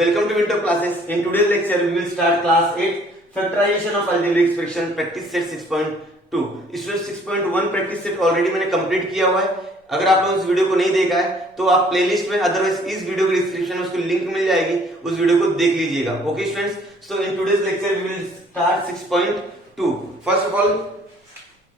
welcome to Winter classes. In today's lecture, we will start class 8 factorization of algebraic expression practice set 6.2. इसमें 6.1 practice set already मैंने complete किया हुआ है. अगर आप लोगों ने इस वीडियो को नहीं देखा है तो आप प्लेलिस्ट में, अदरवाइज इस वीडियो के डिस्क्रिप्शन में उसको लिंक मिल जाएगी, उस वीडियो को देख लीजिएगा. Okay students, so in today's lecture we will start 6.2. First of all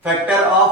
factor of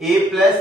a plus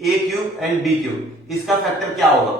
a cube and b cube, इसका फैक्टर क्या होगा?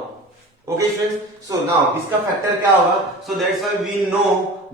ओके स्टूडेंट्स, सो नाउ इसका फैक्टर क्या होगा? So that's why we know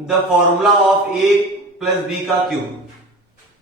the formula of a plus b का cube,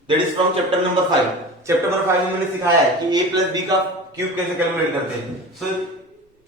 that is from chapter number 5. Chapter number 5 में मैंने सिखाया है कि a प्लस b का क्यूब कैसे कैलकुलेट करते हैं. सो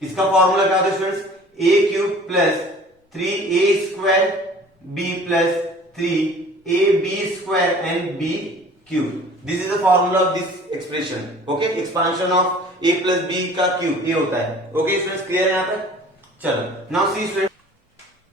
इसका फॉर्मूला क्या होता है students? a cube plus 3a square b plus 3ab square and b cube. This is the formula of this expression. Okay, expansion of a plus b का cube ये होता है. ओके स्टूडेंट्स, क्लियर है यहाँ तक? चलो now see students,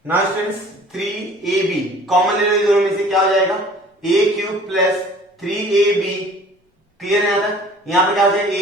now students 3ab common ले लो, दोनों में से क्या हो जाएगा? a cube plus 3ab. Clear है यहाँ तक? यहाँ पर क्या हो जाएगा? a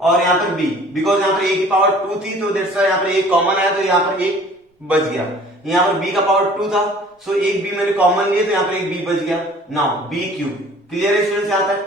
और यहाँ पर b, बिकॉज यहाँ पर a की पावर 2 थी तो दैट्स व्हाई यहाँ पर a कॉमन आया तो यहाँ पर एक बच गया. यहाँ पर b का पावर 2 था, सो एक b मैंने कॉमन लिया तो यहाँ पर एक b बच गया. Now b cube. क्लियर है स्टूडेंट्स यहाँ तक?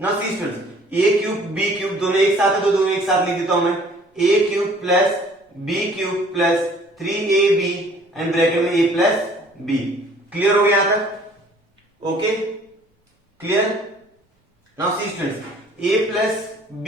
Now see students, a cube b cube दोनों एक साथ है तो दोनों एक साथ लिख देता हूं मैं. a cube plus b cube plus 3ab and bracket में a प्लस b. क्लियर हो गया यहां तक? Okay, clear. Now see students, a plus b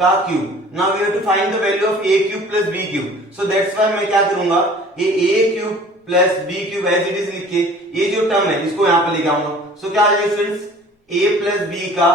का cube. Now we have to find the value of a cube plus b cube. So that's why मैं क्या करूंगा, ये a cube plus b cube as it is लिख के ये जो term है इसको यहां पर लेके आऊंगा. सो क्या आ जाएगा स्टूडेंट्स? a प्लस b का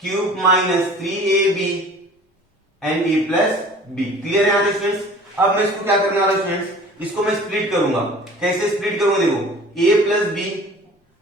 cube minus 3ab and a plus b. Clear है यहाँ पे स्टूडेंट्स? अब मैं इसको क्या करने वाला स्टूडेंट्स, इसको मैं स्प्लिट करूंगा. कैसे स्प्लिट करूंगा? देखो, a plus b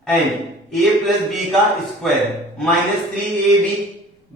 and a plus b का स्क्वायर माइनस 3ab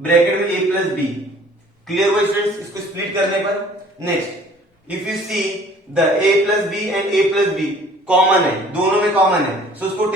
ब्रैकेट में a प्लस b. क्लियर हुआ स्टूडेंट्स इसको स्प्लिट करने पर? Next, if you see the a plus b and a plus b common है, दोनों में कॉमन है, सो उसको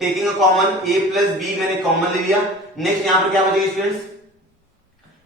taking a common a plus b मैंने कॉमन ले लिया. नेक्स्ट यहां पर क्या बचेगा students?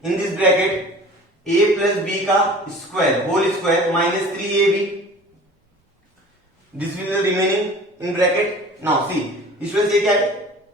In this bracket a plus b का square whole square minus 3ab. This will remaining in bracket. Now see students, ये क्या है?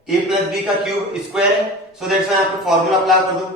a प्लस b का क्यूब स्क्वायर है, सो दैट्स व्हाई यहां पर फॉर्मूला अप्लाई कर दो.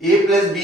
a प्लस b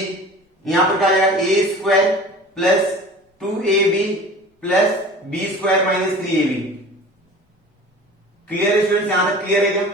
यहां पर क्या आ जाएगा? a square plus 2ab plus b square minus 3ab. Clear है स्टूडेंट्स? यहां तक क्लियर है क्या?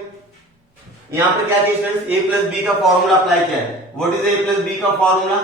यहां पर क्या किया स्टूडेंट्स? a प्लस b का फॉर्मूला अप्लाई किया है. What is a plus b का फॉर्मूला?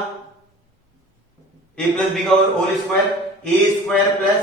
a प्लस b का whole square a square plus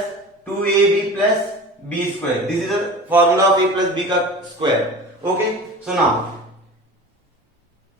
2ab plus b square. This is the formula of a plus b का square. Okay, so now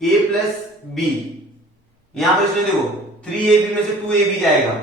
a plus b यहां पर student देखो 3ab में से 2ab जाएगा.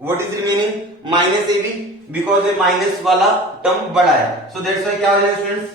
What is remaining? Minus ab, because ये minus वाला term बड़ा है. सो दैट्स व्हाई क्या हो जाएगा students?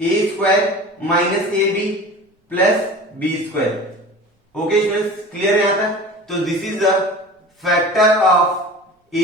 a square minus ab plus b square. Okay students, clear है यहां तक? तो this is the factor of a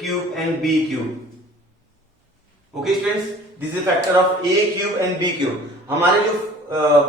cube and b cube. Okay students, this is factor of a cube and b cube. हमारे जो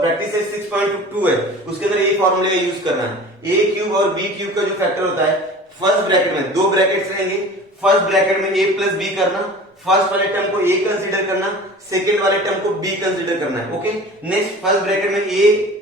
practice है 6.2 है उसके अंदर ये फॉर्मूले का यूज करना है. a क्यूब और b क्यूब का जो फैक्टर होता है, फर्स्ट ब्रैकेट में दो ब्रैकेट्स रहेंगे. फर्स्ट ब्रैकेट में a प्लस b करना, फर्स्ट वाले टर्म को a कंसीडर करना, सेकेंड वाले टर्म को b कंसीडर करना है. ओके, नेक्स्ट फर्स्ट ब्रैकेट में a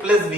plus b,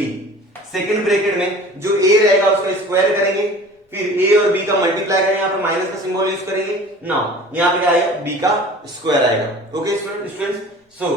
second bracket में जो a रहेगा उसका स्क्वायर करेंगे, फिर a और b का मल्टीप्लाई करेंगे, यहाँ पर माइनस का सिंबल यूज करेंगे. नाउ यहाँ पे क्या आएगा? b का स्क्वायर आएगा. ओके स्टूडेंट्स, सो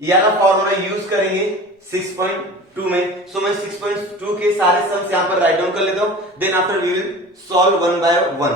यह फॉर्मूला यूज करेंगे 6.2 में. सो मैं 6.2 के सारे सम्स यहाँ पर राइट डाउन कर लेता हूं, then after we will solve one by one.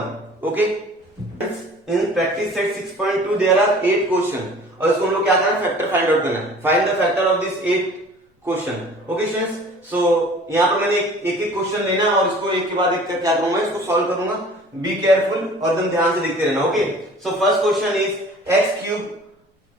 Okay, in practice set 6.2 there are 8 question और इसको हम लोग क्या करना है? फैक्टर फाइंड आउट करना है. Find the factor of this 8 question. Okay students, so यहाँ पर मैंने एक एक क्वेश्चन लेना है और इसको एक के बाद एक क्या करूंगा, इसको सॉल्व करूंगा. बी केयरफुल और एकदम ध्यान से देखते रहना. Okay, so first question is x cube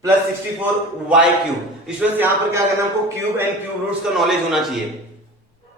plus 64 y cube. Students यहाँ पर क्या करना है? हमको क्यूब एंड क्यूब रूट्स का नॉलेज होना चाहिए.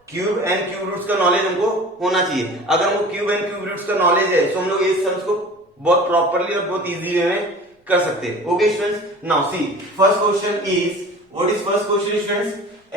क्यूब एंड क्यूब रूट्स का नॉलेज हमको होना चाहिए. अगर हमको क्यूब एंड क्यूब रूट्स का नॉलेज है तो हम लोग इस सम्स को बहुत प्रॉपरली और बहुत इजी वे में कर सकते हैं. Okay students, now see first question is, what is first question students?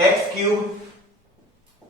X cube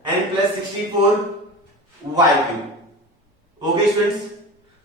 and plus 64 y cube. Okay students,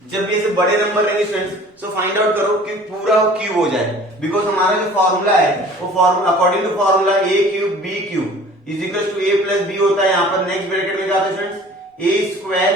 जब भी ऐसे बड़े नंबर रहेंगे स्टूडेंट्स, सो फाइंड आउट करो कि पूरा क्यूब हो जाए, बिकॉज हमारा जो फॉर्मूला है वो formula according to formula a cube b cube is equal to a plus b होता है। यहाँ पर नेक्स्ट ब्रैकेट में क्या होता है students, a square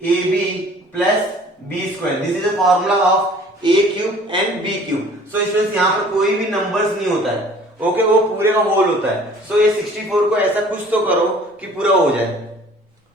a b plus b square. This is a formula of a cube and b cube. So students यहाँ पर कोई भी नंबर्स नहीं होता है, ओके वो पूरे का होल होता है। सो ये 64 को ऐसा कुछ तो करो कि पूरा हो जाए।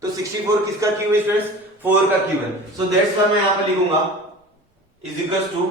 तो 64 किसका क्यूब है स्टूडेंट्स, 4 का क्यूब है। सो दैट्स व्हाई मैं यहां पर लिखूंगा is equals to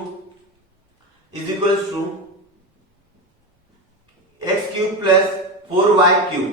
x cube plus 4y cube.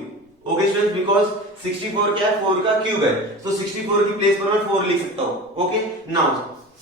Okay students, because 64 क्या है, 4 का क्यूब है। सो 64 की प्लेस पर मैं 4 लिख सकता हूं। Okay, now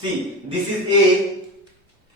see this is a,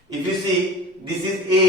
if you see this is a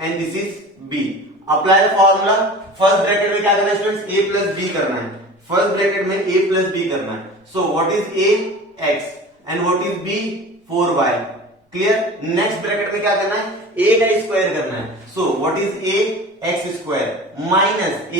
and this is b. Apply the formula. First bracket में क्या करना है स्टूडेंट्स, ए प्लस बी करना है। फर्स्ट ब्रैकेट में a प्लस बी करना है। So what is a, x and what is b, 4y। Clear. Next bracket में क्या करना है, a का स्क्वायर करना है। So what is a, x square minus a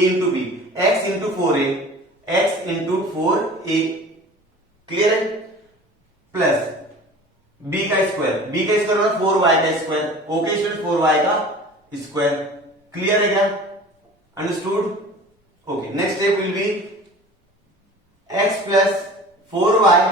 into b, x into 4a, x into 4a। Clear है। Plus b का square, b का स्क्वायर मतलब 4y का स्क्वायर। ओके स्टूडेंट, 4y का स्क्वायर। क्लियर है क्या, understood. Okay, next step will B x plus 4y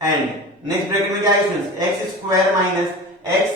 and next bracket में क्या है students, x square minus x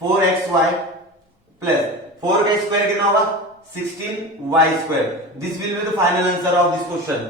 4xy plus 4 का स्क्वायर कितना होगा, 16y square. This will be the final answer of this question.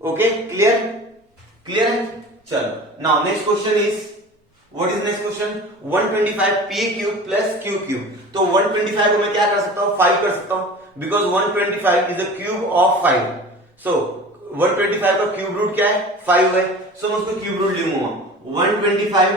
Okay, clear clear है। चलो now next question is, what is next question, 125 p cube plus q cube. तो 125 को मैं क्या कर सकता हूं, 5 कर सकता हूं, because 125 is the cube of 5। सो 125 का क्यूब रूट क्या है, 5 है। सो मैं उसको क्यूब रूट लूंगा, 125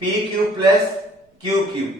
p cube plus q cube.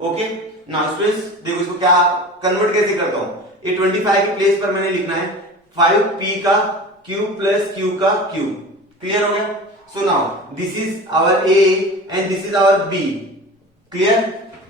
Okay, now students देखो इसको क्या कन्वर्ट कैसे करता हूं। ये 25 की प्लेस पर मैंने लिखना है 5p का क्यूब प्लस q का क्यूब। क्लियर हो गया। So now this is our A and this is our B. Clear?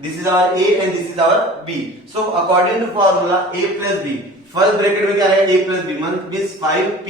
This is our A and this is our B. So according to formula A plus B, first bracket में क्या है, A plus B means 5P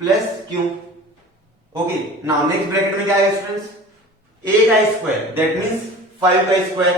plus Q. Okay. Now next bracket में क्या है students? A का square, that means 5 का square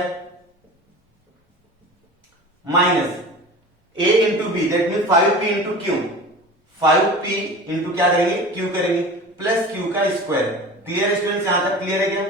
minus A into B, that means 5P into Q. 5P into क्या करेंगे, Q करेंगे प्लस क्यू का square. Clear students, यहां तक क्लियर है क्या,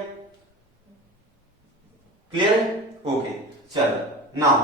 क्लियर है। ओके चलो नाउ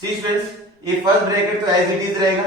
सी स्टूडेंट्स, ये फर्स्ट ब्रैकेट तो एज इट इज रहेगा,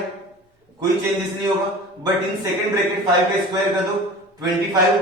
कोई चेंजेस नहीं होगा। बट इन सेकंड ब्रैकेट 5 का स्क्वायर कर दो, 25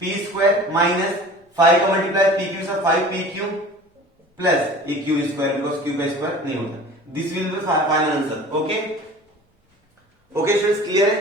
पी स्क्वायर माइनस 5 का मल्टीप्लाई पी क्यू से 5 पी क्यू प्लस ये क्यू स्क्वायर, बिकॉज क्यू का स्क्वायर नहीं होता। This will be final answer. Okay okay students, clear है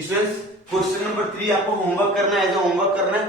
स्टूडेंट्स। क्वेश्चन नंबर 3 आपको होमवर्क करना है, एज होमवर्क करना है,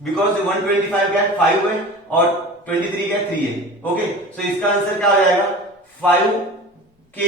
बिकॉज 125 क्या है, 5 है और 23 क्या है, 3 है। ओके, सो इसका आंसर क्या हो जाएगा, 5k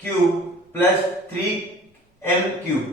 cube plus 3m cube.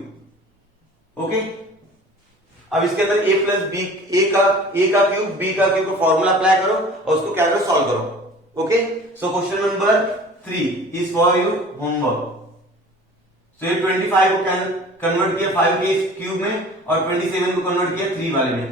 Okay, अब इसके अंदर a प्लस बी, a का क्यूब b का क्यूब का फॉर्मूला अप्लाई करो और उसको क्या करो, सॉल्व करो। Okay, so question number 3 is for you homework. So ये 25 को कन्वर्ट किया 5 के क्यूब में और 27 को कन्वर्ट किया 3 वाले में।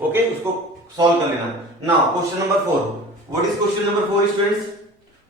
ओके, उसको सॉल्व कर लेना। Now question number 4, what is question number 4 students,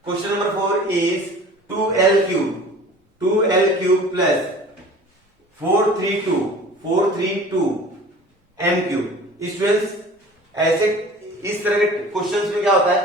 question number 4 is 2l cube plus 432 m cube. Students ऐसे इस तरह के क्वेश्चंस में क्या होता है,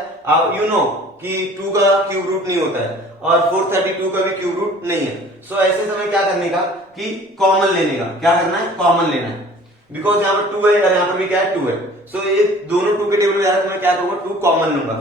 यू नो कि 2 का क्यूब रूट नहीं होता है और 432 का भी क्यूब रूट नहीं है। सो ऐसे समय क्या करने का कि कॉमन लेने का, क्या करना है, कॉमन लेना है, बिकॉज यहाँ पर 2 है और यहाँ पर भी क्या है, 2 है। सो ये दोनों 2 के टेबल में जाकर मैं क्या करूंगा, 2 कॉमन लूंगा।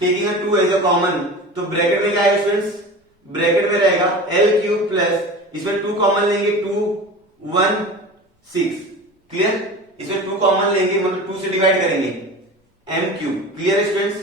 टेकिंग 2 एज अ कॉमन, तो ब्रैकेट में क्या है स्टूडेंट्स, ब्रैकेट में रहेगा l क्यूब प्लस, इसमें 2 कॉमन लेंगे 2 1 6। क्लियर, इसमें 2 कॉमन लेंगे मतलब 2 से डिवाइड करेंगे m cube. Clear students,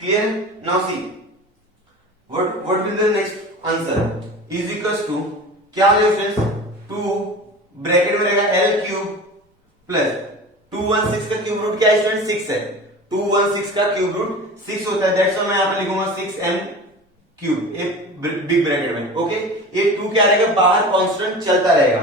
clear. Now see what will the next answer is equals to क्या हो जाएगा स्टूडेंट्स, 2 ब्रैकेट में रहेगा l क्यूब प्लस 216 का क्यूब रूट क्या है स्टूडेंट, 6 है। 216 का क्यूब रूट 6 होता है, दैट्स व्हाई मैं यहां पे लिखूंगा 6m क्यूब, एक बिग ब्रैकेट में। ओके, ये 2 क्या रहेगा, बाहर कांस्टेंट चलता रहेगा।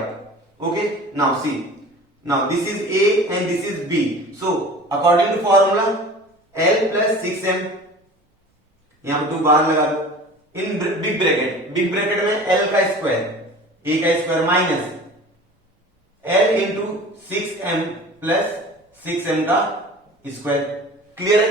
Okay, now see, now this is A and this is B. So according to formula L plus 6m, यहां पर 2 बाहर लगा दो, इन बिग ब्रैकेट में L का स्क्वायर, A का square minus L into 6m plus 6m का स्क्वायर. क्लियर है?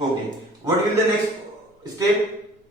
Okay, what will the next step?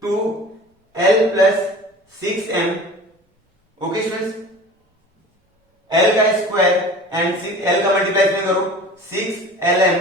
2L plus 6m. Okay students, L का स्क्वायर एंड L का मल्टीप्लाई इसमें करो, 6LM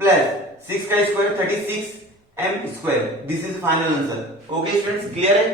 प्लस 6 का square 36m square. This is final answer. Okay students, clear है?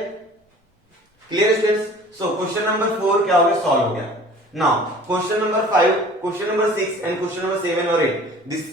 Clear students. So question number 4 क्या हो गया? Solve हो गया. Now question number 5, question number 6 and question number 7 और 8, दिस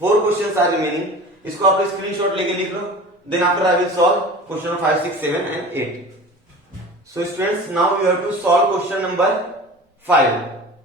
4 क्वेश्चंस आर रिमेनिंग. इसको आप स्क्रीनशॉट लेके लिख लो. Then after I will solve question number 5, 6, 7 and 8. So students, now you have to solve question number 5.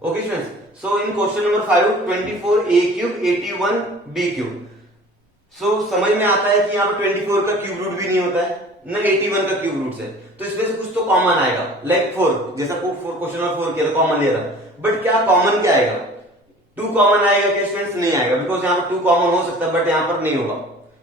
Okay students, so in question number 5, 24a cube 81 b cube. So समझ में आता है कि यहाँ पर 24 का क्यूब रूट भी नहीं होता है ना 81 का क्यूब रूट है, तो इसमें से कुछ तो कॉमन आएगा, लाइक 4, जैसा क्वेश्चन नंबर 4 किया था कॉमन लिया था. बट क्या कॉमन क्या आएगा? 2 कॉमन आएगा क्या स्टूडेंट्स? नहीं आएगा, बिकॉज यहाँ पर 2 कॉमन हो सकता है बट यहाँ पर नहीं होगा,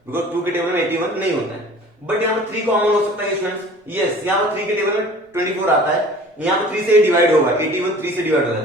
बिकॉज 2 के टेबल में 81 नहीं होता है. बट यहाँ पर 3 कॉमन हो सकता है स्टूडेंट्स. यस, यहाँ पर 3 के टेबल में 24 आता है, यहाँ पर 3 से डिवाइड होगा, 81 3 से डिवाइड होता है,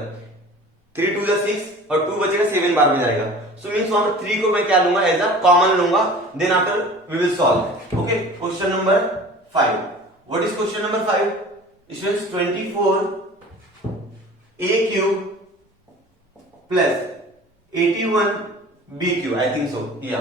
3 2 6 और 2 बचेगा, 7 बाद में जाएगा. सो मींस वहां पर 3 को मैं क्या लूंगा? एज अ कॉमन लूंगा. Then after we will solve. Okay, question number 5. What is question number 5? Students, 24a cube plus 81b cube, I think so, या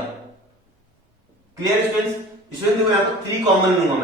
क्लियर स्टूडेंट्स. स्टूडेंट्स देखो यहाँ पर 3 कॉमन लूंगा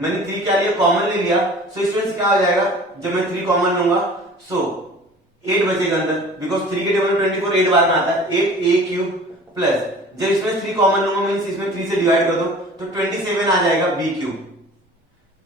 मैंने 3 क्या लिया? कॉमन ले लिया. सो स्टूडेंट्स क्या हो जाएगा जब मैं 3 कॉमन लूंगा? सो 8 बचेगा अंदर, बिकॉज 3 के टेबल में 24 8 बार में आता है. 8a क्यूब प्लस, जब इसमें 3 कॉमन लूंगा मींस इसमें 3 से डिवाइड कर दो तो 27 आ जाएगा b क्यूब.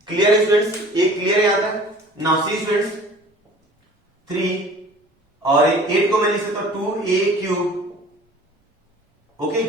Clear students? ये क्लियर है यहाँ तक? नाउ सी स्टूडेंट्स, 3 और 8 को मैं लिख सकता हूं 2a क्यूब, ओके,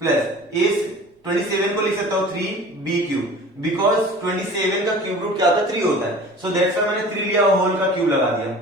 प्लस 27 को लिख सकता हूं 3b क्यूब, बिकॉज 27 का क्यूब रूट क्या होता है? 3 होता है. सो दैट्स व्हाई मैंने 3 लिया और होल का क्यूब लगा दिया.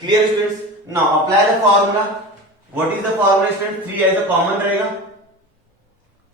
Clear students? Now apply the formula. What is the formula student? 3 as a common रहेगा,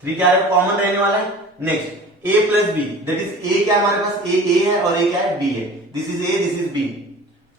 3 क्या है? कॉमन रहने वाला है. Next a plus b, that is a क्या है हमारे पास? a है और a क्या है? b है. This is a, this is b.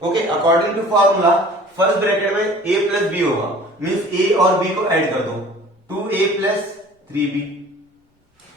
Okay, according to formula first bracket में a प्लस b होगा, मींस a और b को ऐड कर दो, 2a plus 3b.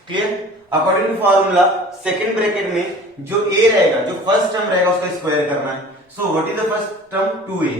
Clear? According to formula second bracket में जो a रहेगा, जो फर्स्ट टर्म रहेगा उसका स्क्वायर करना है. So what is the first term? 2a.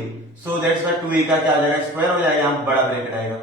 So that's why 2a का क्या आ जाएगा? स्क्वायर हो जाएगा, यहां बड़ा ब्रैकेट आएगा.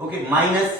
Okay, minus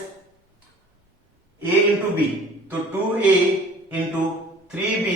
a into b, तो 2a into 3b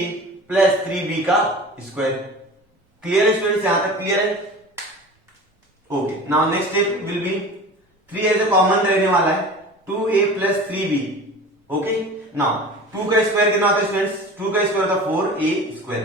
plus 3b का स्क्वायर. Clear students? यहां तक क्लियर है? Okay, now next step will be 3 as a common रहने वाला है, 2a plus 3b. Okay, now 2 का स्क्वायर कितना होता है स्टूडेंट्स? 2 का स्क्वायर होता है 4a स्क्वायर.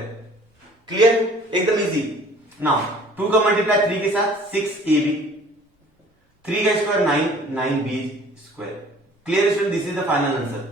क्लियर? एकदम इजी. नाउ 2 का मल्टीप्लाई 3 के साथ 6ab, 3 का square 9b square. Clear student? This is the final answer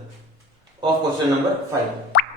of question number 5.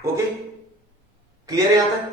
Okay, clear है यहां तक?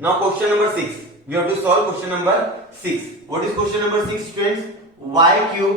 Now question number 6, we have to solve question number 6. What is question number 6 students? y cube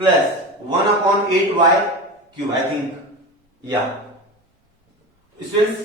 plus 1/8y cube, I think, या students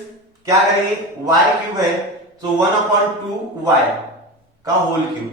क्या करेंगे? y cube है तो 1/2y का whole cube.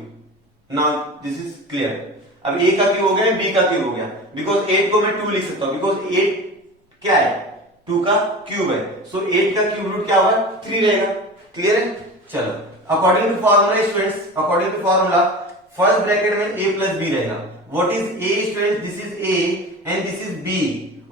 Now this is clear. अब a का cube हो गया, b का क्यूब हो गया, बिकॉज 8 को मैं 2 लिख सकता हूं, बिकॉज 8 क्या है? 2 का क्यूब है. सो 8 का क्यूब रूट क्या होगा? 3 रहेगा. क्लियर है? चलो, according to formula students, according to formula first bracket में a प्लस b रहेगा. What is a students? This is a and this is b.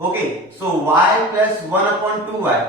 Okay, so y plus 1/2y,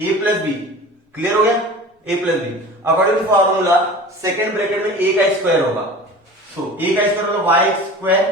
a plus b. Clear हो गया? a plus b. According to formula second bracket में a का square होगा. सो a का square होगा y square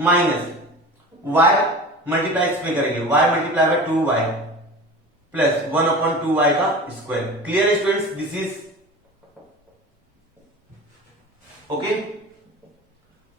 minus y multiply इसमें करेंगे, y multiply by 2y plus 1/2y का square. Clear students? This is okay.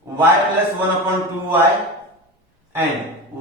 y plus 1/2y and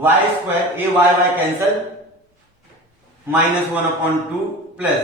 y square, a y cancel, minus 1/2 plus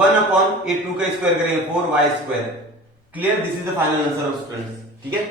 1/2 का square करेंगे 4y square. Clear, this is the final answer of students, ठीक है,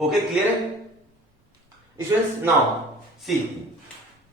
okay, clear है students. Now see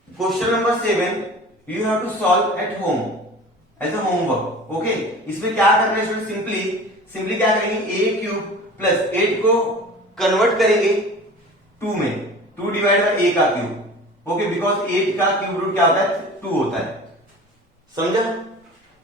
question number 7 you have to solve at home as a homework, okay. इसमें क्या करना है student, simply क्या करेंगे, a क्यूब प्लस 8 को कन्वर्ट करेंगे 2 में, 2 डिवाइड बाय a का क्यूब, ओके, बिकॉज 8 का क्यूब रूट क्या होता है, 2 होता है, समझा।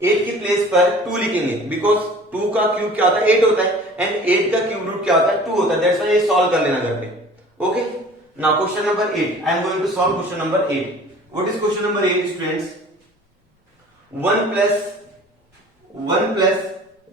8 की प्लेस पर 2 लिखेंगे बिकॉज 2 का क्यूब क्या होता है, 8 होता है, एंड 8 का क्यूब रूट क्या होता है, 2 होता है, दैट्स व्हाई ये सॉल्व कर लेना घर पे, okay. Now question number 8, I am going to solve question number 8। What is question number 8 students, 1 plus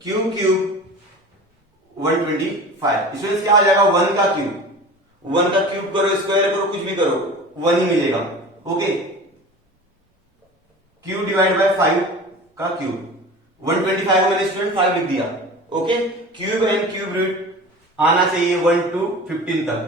q cube 125, students क्या हो जाएगा, 1 का क्यूब करो, स्क्वायर करो, कुछ भी करो, 1 ही मिलेगा, ओके। क्यूब डिवाइड बाय 5 का क्यूब, 125 को मैंने स्टूडेंट 5 लिख दिया, okay. Cube and cube root आना चाहिए 1 to 15 तक,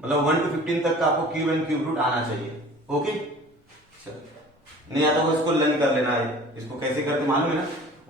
मतलब 1 to 15 तक का आपको क्यूब एंड क्यूब रूट आना चाहिए, ओके। चलो, नहीं आता तो इसको लर्न कर लेना है, इसको कैसे करते मालूम है ना,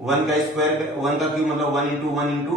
1 का स्क्वायर, 1 का क्यूब मतलब 1 into 1 into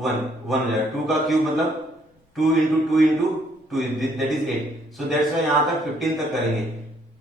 1 हो जाएगा, 2 का क्यूब मतलब 2 into 2 into 2, that is 8, so that's why यहां तक 15 तक करेंगे,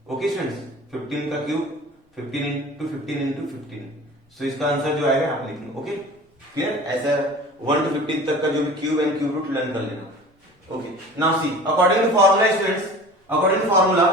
ओके स्टूडेंट्स। 15 का क्यूब 15 into 15 into 15, सो इसका आंसर जो आएगा आप लिखेंगे, ओके, क्लियर। ऐसा 1 to 15 तक का जो भी cube and cube root learn कर लेना, okay. Now see according to formula students, according to formula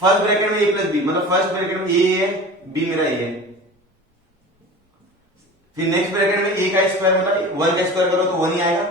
first bracket में a प्लस बी, मतलब फर्स्ट ब्रैकेट में a है, b मेरा a है, फिर नेक्स्ट ब्रैकेट में a का स्क्वायर मतलब 1 का स्क्वायर करो तो 1 ही आएगा,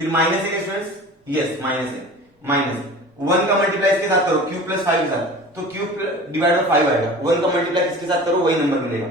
फिर माइनस है स्टूडेंट्स, यस माइनस है, माइनस 1 का मल्टीप्लाई इसके साथ करो क्यूब प्लस 5 के साथ, तो क्यूब डिवाइड बाय 5 आएगा, 1 का मल्टीप्लाई इसके साथ करो वही नंबर मिलेगा,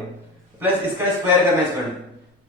प्लस इसका स्क्वायर करना है स्टूडेंट,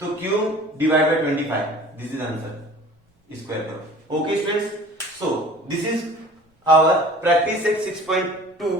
तो cube divide by 25, this is answer, square करो, okay students. So this is our practice set 6.2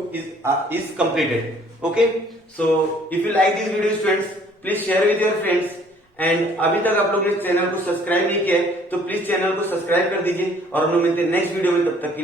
is completed, okay। so if you like this video students, please share with your friends, and अभी तक आप लोग ने channel को subscribe नहीं किया है तो प्लीज चैनल को सब्सक्राइब कर दीजिए, और हम लोग मिलते हैं नेक्स्ट वीडियो में, तब तक